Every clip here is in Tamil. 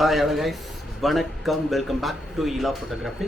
ஹாய் ஹலோ கைஸ், வணக்கம். Welcome back to Ila photography.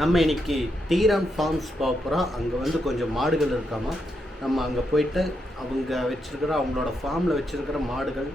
நம்ம இன்னைக்கு தீரன் ஃபார்ம்ஸ் போகிறோம். அங்கே வந்து கொஞ்சம் மாடுகள் இருக்காமா. நம்ம அங்கே போயிட்டு அவங்களோட ஃபார்மில் வச்சுருக்கிற மாடுகள்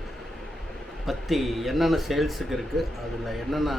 பற்றி என்னென்ன சேல்ஸுக்கு இருக்குது, அதில் என்னென்ன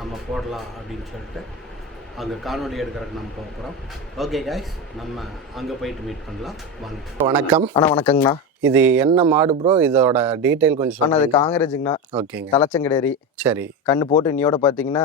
நம்ம போடலாம் அப்படின்னு சொல்லிட்டு அங்கே காணொலி எடுக்கிறதுக்கு நம்ம போகிறோம். ஓகே கைஸ், நம்ம அங்கே போயிட்டு மீட் பண்ணலாம் வாங்க. வணக்கம். வணக்கங்கண்ணா. இது என்ன மாடு ப்ரோ? இதோட டீட்டெயில் கொஞ்சம் ஆனால் அது காங்கிரேஜுங்கண்ணா. ஓகேங்க. தலைச்சங்கடேரி. சரி. கண்ணு போட்டு இன்னையோட பார்த்தீங்கன்னா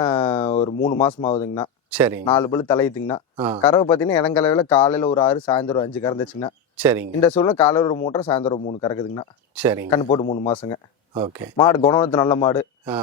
ஒரு 3 மாதம் ஆகுதுங்கண்ணா. சரி. 4 பல்லு தலையுதுங்கண்ணா. கறவை பார்த்தீங்கன்னா இளங்கலையில் காலையில் ஒரு 6, சாயந்தரம் 5 கறந்துச்சுங்கண்ணா. சரிங்க. இந்த சூழ்நிலை காலையில் ஒரு 3, சாயந்தரம் 3 கறக்குதுங்கண்ணா. சரி. கண்ணு போட்டு 3 மாதங்க. ஓகே. மாடு குணவத்து நல்ல மாடு,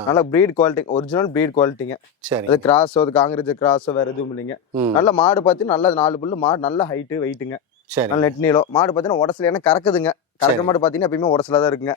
நல்ல ப்ரீட் குவாலிட்டி, ஒரிஜினல் ப்ரீட் குவாலிட்டிங்க. சரி. அது கிராஸோ, அது காங்கிரேஜ் கிராஸோ வேற எதுவும் இல்லைங்க. நல்ல மாடு பார்த்தீங்கன்னா நல்ல 4 பல்லு மாடு, நல்ல ஹைட்டு வெயிட்டுங்க. சரி. நல்ல நெட் நீளம் மாடு பார்த்தீங்கன்னா உடசல் ஏன்னா கறக்குதுங்க. கறக்கிற மாடு பார்த்தீங்கன்னா எப்பயுமே உடசலா தான் இருக்குங்க.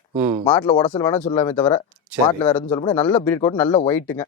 மாட்டுல உடசல் வேணா சொல்லாமே தவிர மாட்டுல வேற எதுவும் சொல்ல முடியாது. நல்ல ப்ரீட் கோட், நல்ல ஒயிட்டுங்க.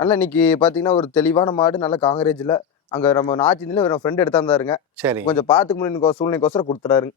நல்ல இன்னைக்கு பாத்தீங்கன்னா ஒரு தெளிவான மாடு, நல்ல காங்கிரேஜ்ல அங்க நம்ம நாச்சிந்தில ஒரு ஃப்ரெண்ட் எடுத்தாந்தாருங்க. சரி. கொஞ்சம் பாத்துக்க முடியும் சூழ்நிலைக்கோசரம் கொடுத்துறாருங்க.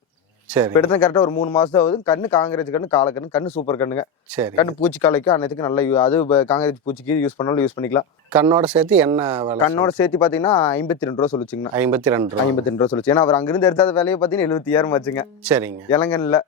சரி. எடுத்து கரெக்டா ஒரு 3 மாசம் ஆகுது. கண்ணு காங்கிரேஜ் கண்ணு, கால கண்ணு, கண்ணு சூப்பர் கண்ணுங்க. சரி. கண்ணு பூச்சி காலைக்கு அனைத்துக்கு நல்ல அது காங்கிரேஜ் பூச்சிக்கு யூஸ் பண்ணாலும் யூஸ் பண்ணிக்கலாம். கண்ணோட சேர்த்து என்ன விலை? கண்ணோட சேர்த்து பாத்தீங்கன்னா 52 ரூபா சொல்லிச்சுங்கண்ணா. 52 ரூபா சொல்லிச்சு. ஏன்னா அவர் அங்கிருந்து எடுத்தாத விலையை பாத்தீங்கன்னா 76 ஆச்சுங்க. சரிங்க. இளங்கன்ல.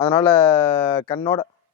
அதனால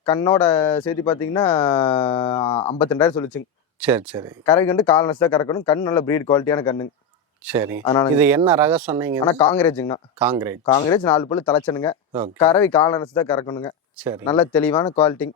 கண்ணோட சேர்த்து பாத்தீங்கன்னா 52,000 சொல்லிச்சுங்க. சரி சரி. கரை கண்டு கால் நெஸ் தான் கறக்கணும். கண்ணு நல்ல ப்ரீட் குவாலிட்டியான கண்ணு. சரி. அதனால இது என்ன ரகம் சொன்னீங்க? ஆனா காங்கிரேஜுங்கண்ணா. காங்கிரேஜ் 4 பல்லு தலைச்சனுங்க. கறவை கால் நெஸ் தான் கறக்கணுங்க. சரி. நல்ல தெளிவான குவாலிட்டி.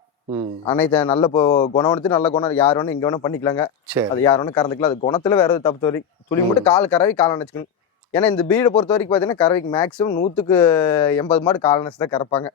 அனைத்து நல்ல குணம், நல்ல குணம். யார் வேணும் இங்க வேணும் பண்ணிக்கலாங்க. அது யார் வேணும் கறந்துக்கலாம். அது குணத்துல வேற தப்பு தோறி துளி மட்டும் கால் கறவை கால் நினைச்சுக்கணும். ஏன்னா இந்த பீடை பொறுத்த வரைக்கும் பாத்தீங்கன்னா கறவைக்கு மேக்ஸிமம் 180 மாடு கால்நஸ் தான் கறப்பாங்க.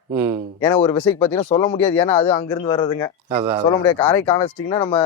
ஏன்னா ஒரு விசைக்கு பாத்தீங்கன்னா சொல்ல முடியாது. ஏன்னா அது அங்கிருந்து வர்றதுங்க. சொல்ல முடியாது. கறவை கால்நஸ்டிங்கன்னா நம்ம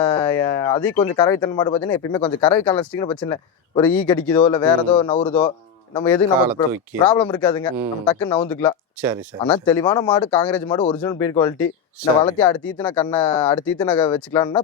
அதிக கொஞ்சம் கறவை தன் மாடு பாத்தீங்கன்னா எப்பயுமே கொஞ்சம் கறவை கால்நஸ்டிங்னு பிரச்சனை இல்லை. ஒரு ஈ கடிக்குதோ இல்ல வேற ஏதோ நவுறுதோ நம்ம எதுவும் நம்ம ப்ராப்ளம் இருக்காதுங்க. நம்ம டக்குன்னு நவுந்துக்கலாம். சரி சரி. ஆனா தெளிவான மாடு காங்கிரேஜ் மாடு, ஒரிஜினல் ப்ரீட் குவாலிட்டி. இந்த வளர்த்தி அடுத்து நான் வச்சுக்கலாம்னா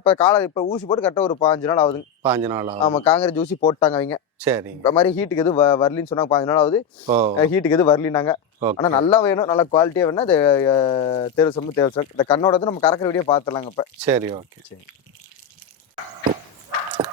இப்ப ஊசி போட்டு கரெக்டா ஒரு 5 நாள் ஆகுதுங்க. 5 நாள். ஆமா, காங்கிரேஜ் ஊசி போட்டாங்க அவங்க. சரி. இந்த மாதிரி ஹீட்டுக்கு எது வரலின்னு சொன்னாங்க. 5 நாள் ஆகுது. ஹீட்டுக்கு எது வரலினாங்க. ஆனா நல்லா வேணும், நல்ல குவாலிட்டியா வேணும். அது தேவை. இந்த கண்ணோட வந்து நம்ம கறக்கிற வீடியோ பாத்துலாங்க இப்ப. சரி ஓகே. சரி.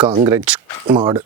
காங்கிரேஜ் மாடு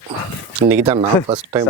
இன்னைக்கு தான் நான் ஃபர்ஸ்ட் டைம்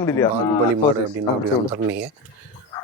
முடியல. பாகுபலி மாடு அப்படின்னு அப்படி வந்துருந்தீங்க.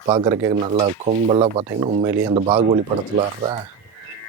பார்க்குறக்கே நல்லா கொம்பெல்லாம் பார்த்தீங்கன்னா உண்மையிலேயே அந்த பாகுபலி படத்தில் வர்ற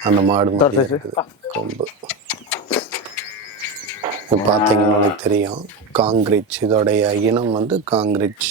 அந்த மாடு மாதிரி இருக்குது கொம்பு. பார்த்தீங்கன்னா தெரியும். காங்கிரேஜ் இதோடைய இனம் வந்து காங்கிரேஜ்.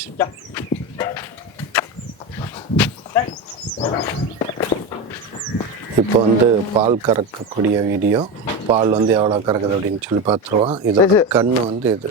இப்போ வந்து பால் கறக்கக்கூடிய வீடியோ. பால் வந்து எவ்வளோ கறக்குது அப்படின்னு சொல்லி பார்த்துருவோம். இதோட கண்ணு வந்து இது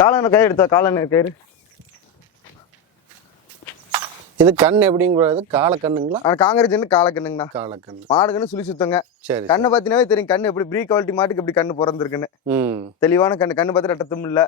காலன கயிறு எடுத்தா காலன கயிறு. இது கண்ணு எப்படிங்கிறது கால கண்ணுங்களா? காங்கிரேஜ் காலக்கண்ணுங்கண்ணா. காலக்கண்ணு மாடு கண்ணு சுழி சுத்தங்க. சரி. கண்ணை பார்த்தீங்கன்னாவே தெரியும் கண்ணு எப்படி ப்ரீ குவாலிட்டி மாட்டுக்கு எப்படி கண்ணு பிறந்திருக்குன்னு. தெளிவான கண்ணு பார்த்து ரெட்டத்தும் இல்ல.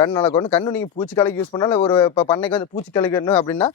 கண்ணு நல்லா கொண்டு கண்ணு நீங்க பூச்சிக்காலைக்கு யூஸ் பண்ணாலும் ஒரு இப்ப பண்ணைக்கு வந்து பூச்சிக்காலைக்கு வேணும் அப்படின்னா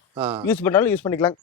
யூஸ் பண்ணாலும் யூஸ் பண்ணிக்கலாம்.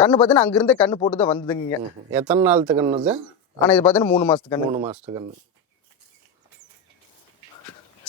கண்ணு பார்த்தீங்கன்னா அங்கிருந்தே கண்ணு போட்டு தான் வந்ததுங்க. எத்தனை நாளுக்கு கண்ணுது? ஆனா இது பார்த்தீங்கன்னா 3 மாசத்துக்கு கண்ணு. 3 மாசத்துக்கு கண்ணு.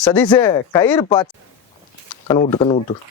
சதீஷ் கயிறு பாச்சு கண்ணு விட்டு கண்ணு ஊத்துரு.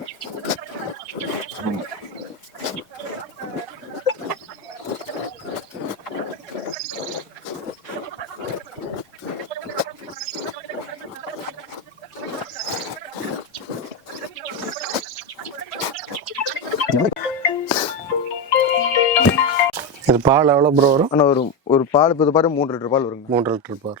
இது பால் எவ்வளோ ப்ரோ வரும்? ஆனால் ஒரு பால் இப்போ பாரு 3 லிட்டர் பால் வருங்க. 3 லிட்டர் பால்.